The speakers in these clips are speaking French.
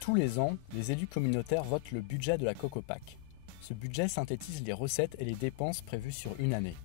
Tous les ans, les élus communautaires votent le budget de la COCOPAC. Ce budget synthétise les recettes et les dépenses prévues sur une année.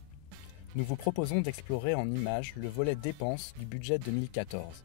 Nous vous proposons d'explorer en images le volet dépenses du budget 2014.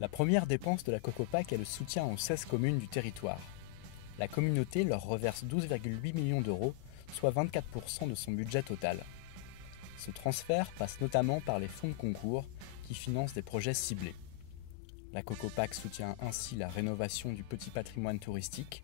La première dépense de la COCOPAC est le soutien aux 16 communes du territoire. La communauté leur reverse 12,8 millions d'euros, soit 24% de son budget total. Ce transfert passe notamment par les fonds de concours qui financent des projets ciblés. La COCOPAC soutient ainsi la rénovation du petit patrimoine touristique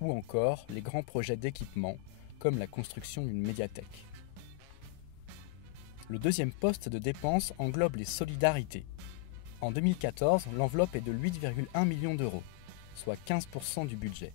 ou encore les grands projets d'équipement comme la construction d'une médiathèque. Le deuxième poste de dépense englobe les solidarités. En 2014, l'enveloppe est de 8,1 millions d'euros, soit 15% du budget.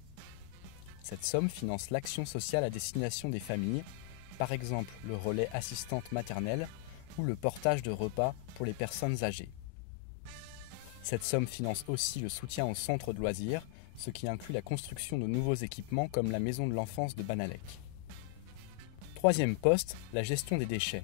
Cette somme finance l'action sociale à destination des familles, par exemple le relais assistante maternelle ou le portage de repas pour les personnes âgées. Cette somme finance aussi le soutien aux centres de loisirs, ce qui inclut la construction de nouveaux équipements comme la maison de l'enfance de Banalec. Troisième poste, la gestion des déchets.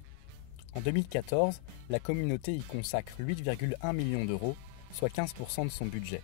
En 2014, la communauté y consacre 8,1 millions d'euros, soit 15% de son budget.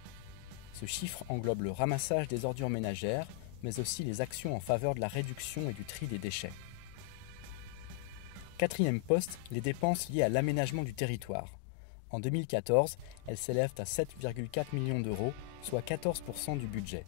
Ce chiffre englobe le ramassage des ordures ménagères, mais aussi les actions en faveur de la réduction et du tri des déchets. Quatrième poste, les dépenses liées à l'aménagement du territoire. En 2014, elles s'élèvent à 7,4 millions d'euros, soit 14% du budget.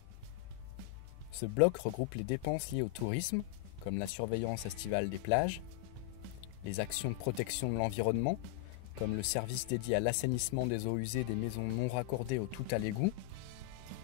Ce bloc regroupe les dépenses liées au tourisme, comme la surveillance estivale des plages, les actions de protection de l'environnement, comme le service dédié à l'assainissement des eaux usées des maisons non raccordées au tout à l'égout.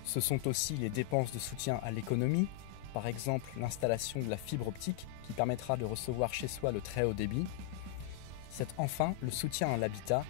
Ce sont aussi les dépenses de soutien à l'économie, par exemple l'installation de la fibre optique qui permettra de recevoir chez soi le très haut débit. C'est enfin le soutien à l'habitat,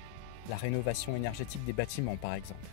la rénovation énergétique des bâtiments par exemple.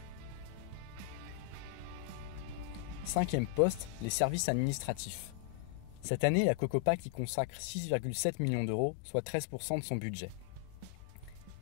Cinquième poste, les services administratifs. Cette année, la COCOPAC y consacre 6,7 millions d'euros, soit 13% de son budget.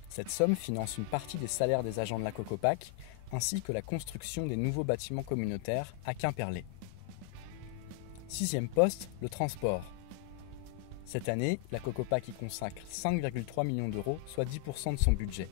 Cette somme finance une partie des salaires des agents de la COCOPAC, ainsi que la construction des nouveaux bâtiments communautaires à Quimperlé. Sixième poste, le transport. Cette année, la COCOPAC y consacre 5,3 millions d'euros, soit 10% de son budget.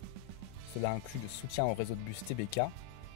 Cela inclut le soutien au réseau de bus TBK,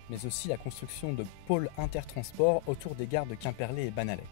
mais aussi la construction de pôles intertransports autour des gares de Quimperlé et Banalec.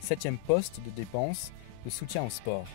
Septième poste de dépense, le soutien au sport.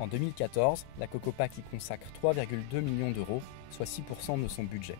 En 2014, la COCOPAC y consacre 3,2 millions d'euros, soit 6% de son budget.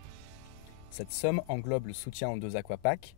Cette somme englobe le soutien aux deux aquaparks,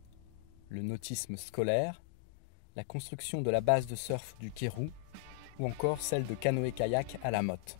le nautisme scolaire, la construction de la base de surf du Quérou ou encore celle de canoë-kayak à la Motte.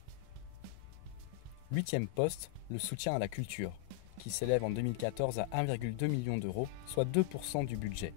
Huitième poste, le soutien à la culture, qui s'élève en 2014 à 1,2 million d'euros, soit 2% du budget.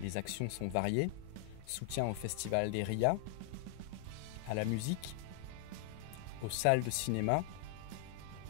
Les actions sont variées, soutien au festival des RIA, à la musique, aux salles de cinéma,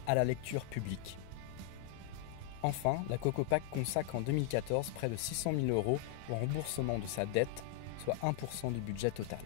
à la lecture publique. Enfin, la COCOPAC consacre en 2014 près de 600 000 euros au remboursement de sa dette, soit 1% du budget total.